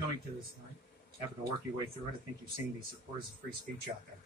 coming to this tonight, having to work your way through it. I think you've seen these supporters of free speech out there.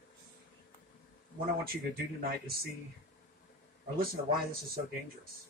What I want you to do tonight is see or listen to why this is so dangerous.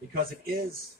Because it is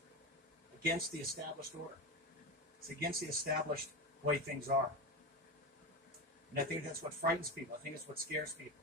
against the established order. It's against the established way things are. And I think that's what frightens people. I think it's what scares people.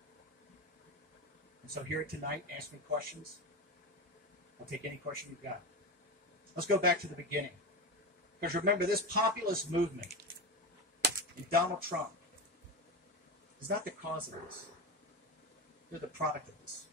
And so here tonight, ask me questions. I'll take any question you've got. Let's go back to the beginning. Because remember, this populist movement and Donald Trump is not the cause of this. They're the product of this.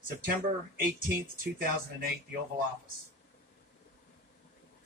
September 18th, 2008, the Oval Office.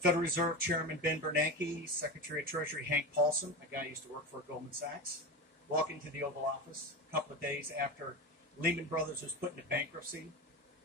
Federal Reserve Chairman Ben Bernanke, Secretary of Treasury Hank Paulson, a guy who used to work for Goldman Sachs, walk into the Oval Office a couple of days after Lehman Brothers was put into bankruptcy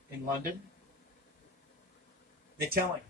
in London. They tell him,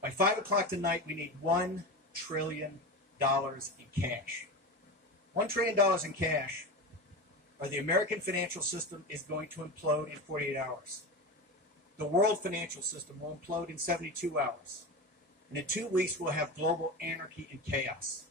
by 5 o'clock tonight, we need $1 trillion in cash. $1 trillion in cash, or the American financial system is going to implode in 48 hours. The world financial system will implode in 72 hours. And in 2 weeks, we'll have global anarchy and chaos.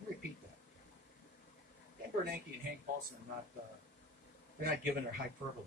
Let me repeat that. Ben Bernanke and Hank Paulson are not, they're not giving their hyperbole.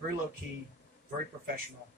Very low-key, very professional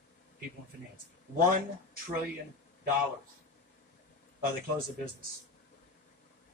people in finance. $1 trillion by the close of business.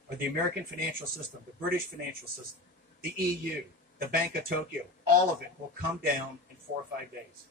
Or the American financial system, the British financial system, the EU, the Bank of Tokyo, all of it will come down in 4 or 5 days.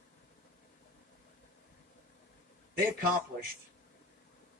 They accomplished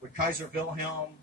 what Kaiser Wilhelm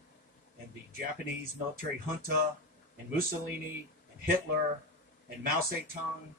and the Japanese military junta and Mussolini and Hitler and Mao Zedong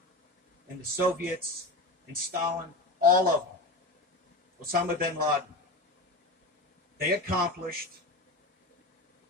and the Soviets and Stalin, all of them, Osama bin Laden. They accomplished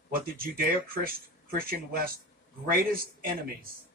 what the Judeo-Christian West's greatest enemies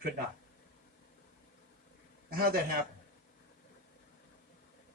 could not. Now, how did that happen?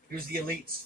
It was the elites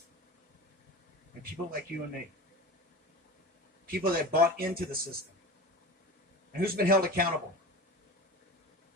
and people like you and me. People that bought into the system. And who's been held accountable?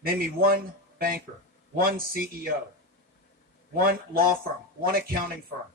Name me one banker, one CEO, one law firm, one accounting firm.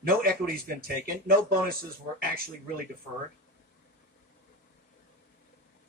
No equity's been taken. No bonuses were actually really deferred.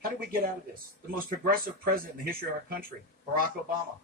How did we get out of this? The most progressive president in the history of our country, Barack Obama,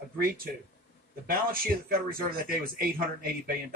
agreed to. The balance sheet of the Federal Reserve that day was $880 billion.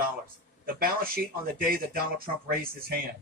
The balance sheet on the day that Donald Trump raised his hand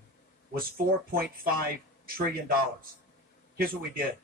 was $4.5 trillion. Here's what we did.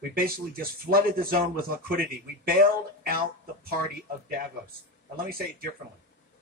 We basically just flooded the zone with liquidity. We bailed out the party of Davos. Now let me say it differently.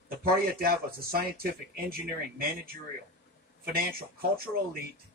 The party of Davos, the scientific, engineering, managerial, financial, cultural elite,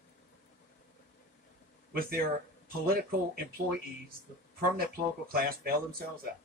with their political employees, the permanent political class, bail themselves out.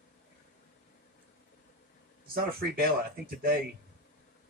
It's not a free bailout. I think today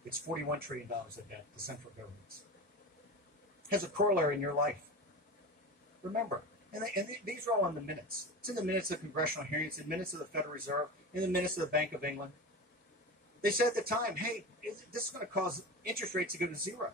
it's $41 trillion of debt to central governments. It has a corollary in your life. Remember, and these are all in the minutes. It's in the minutes of congressional hearings, in the minutes of the Federal Reserve, in the minutes of the Bank of England. They said at the time, hey, this is going to cause interest rates to go to zero.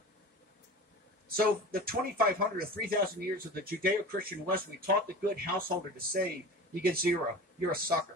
So the 2,500 or 3,000 years of the Judeo-Christian West, we taught the good householder to save, you get zero. You're a sucker.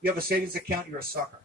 You have a savings account, you're a sucker.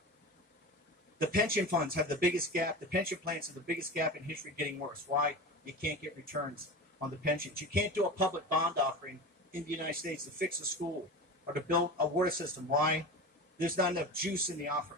The pension funds have the biggest gap. The pension plans have the biggest gap in history, getting worse. Why? You can't get returns on the pensions. You can't do a public bond offering in the United States to fix a school or to build a water system. Why? There's not enough juice in the offer.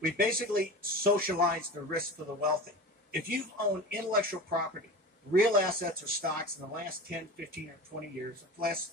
We basically socialized the risk for the wealthy. If you've owned intellectual property, real assets or stocks in the last 10, 15, or 20 years,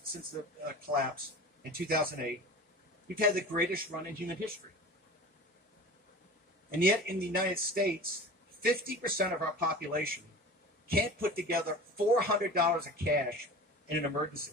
since the collapse in 2008, you've had the greatest run in human history. And yet in the United States, 50% of our population can't put together $400 of cash in an emergency.